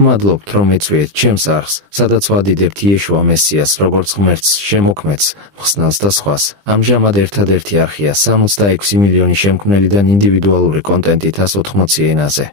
გმადლობთ, რომ ეწვიეთ ჩემს არხს, სადაც ვადიდებთ იეშუა მესიას, როგორც ღმერთს, შემოქმედს, ხსნელს და სხვას. ამჟამად ერთადერთი არხია 66 მილიონი შემქმნელიდან ინდივიდუალური კონტენტით 180 ენაზე.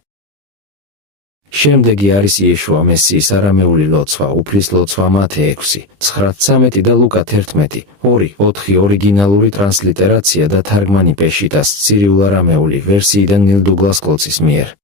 შემდეგი არის იეშუა მესიის არამეული ლოცვა, უფლის ლოცვა მათე 6:9-13 და ლუკა 11:2-4 ორიგინალური ტრანსლიტერაცია და თარგმანი პეშიტას ცირიულ არამეული ვერსიიდან ნილ დუგლას კოლცის მიერ.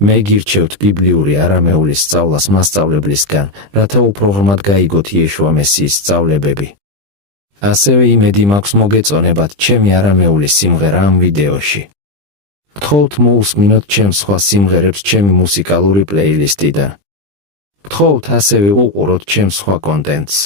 მე გირჩევთ ბიბლიური არამეულის სწავლას მასწავლებლისგან, რათა უფრო ღრმად გაიგოთ იეშუა მესიის სწავლებები. ასევე იმედი მაქვს მოგეწონებათ ჩემი არამეულის სიმღერა ამ ვიდეოში. გთხოვთ მოусმინოთ ჩემს სხვა სიმღერებს ჩემი მუსიკალური პლეილისტიდან. გთხოვთ ასევე უყუროთ ჩემს სხვა კონტენტს.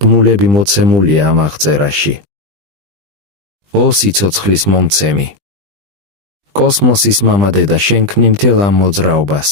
ბმულები მოცემულია ამ აღწერაში. ო სიცოცხლის მომცემი. კოსმოსის მამადედა შენქმნი მთელ ამ მოძრაობას.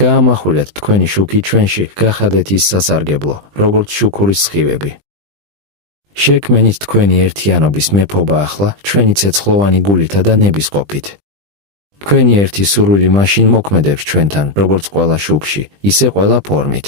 გაამახვილეთ თქვენი შუქი ჩვენში, გახადეთ ის სასარგებლო, როგორც შუქურის სხივები. შექმენით თქვენი ერთიანობის მეფობა ახლა, ჩვენი ცეცხლოვანი გულითა და ნებისყოფით. თქვენი ერთი სურვილი მაშინ მოქმედებს ჩვენთან, როგორც ყველა შუქში, ისე ყველა ფორმით.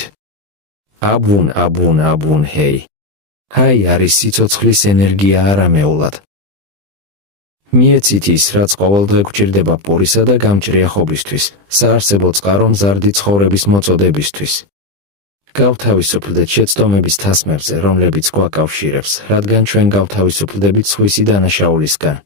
აბუნ, აბუნ, აბუნ, ჰეი. ჰაი არის სიცოცხლის ენერგია არამეულად. მიეცით ის, რაც ყოველდღე გვჭირდება პურისა და გამჭრიახობისთვის, საარსებო წყარო მზარდი ცხოვრების მოწოდებისთვის. გავთავისუფლდეთ შეცდომების თასმებზე, რომლებიც გვაკავშირებს, რადგან ჩვენ გავთავისუფლდებით სხვისი დანაშაულისგან.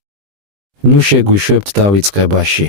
ნუ შეგვიშვებთ დავიწყებაში.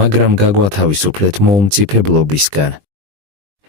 მაგრამ გაგვათავისუფლეთ მოუმწიფებლობისგან.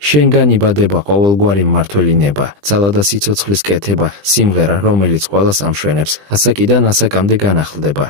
შენგან იბადება ყოველგვარი მმართველინება, ძალა და სიცოცხლის კეთება, სიმღერა, რომელიც ყველას ამშვენებს, ასაკიდან ასაკამდე განახლდება.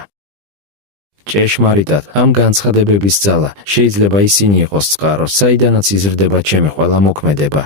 ჭეშმარიტად, ამ განცხადებების ძალა, შეიძლება ისინი იყოს წყარო, საიდანაც იზრდება ჩემი ყველა მოქმედება.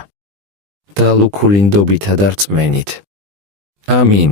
და ლუქული ნდობითა და რწმენით. ამინ.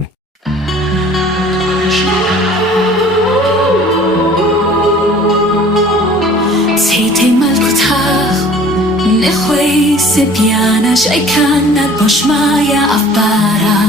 نخوي سبيانا شي كانت مش معايا أفبارا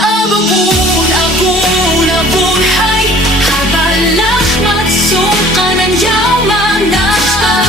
أبون أبون أبون حي حبلخ متسوق أنا يوما نشتا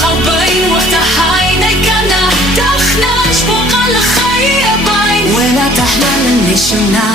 خبي وقت حيني كنا دخنا شبوق الخي باين ولا تحلل النشنا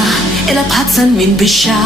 إلا بحتسن من بشا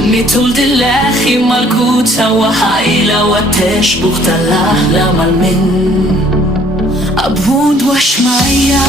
متول دلاخي مالكوتا وحايلة وتشبوق دلاخ لما المن أبود وشمايا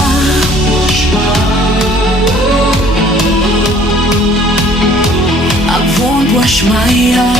أبود وشمايا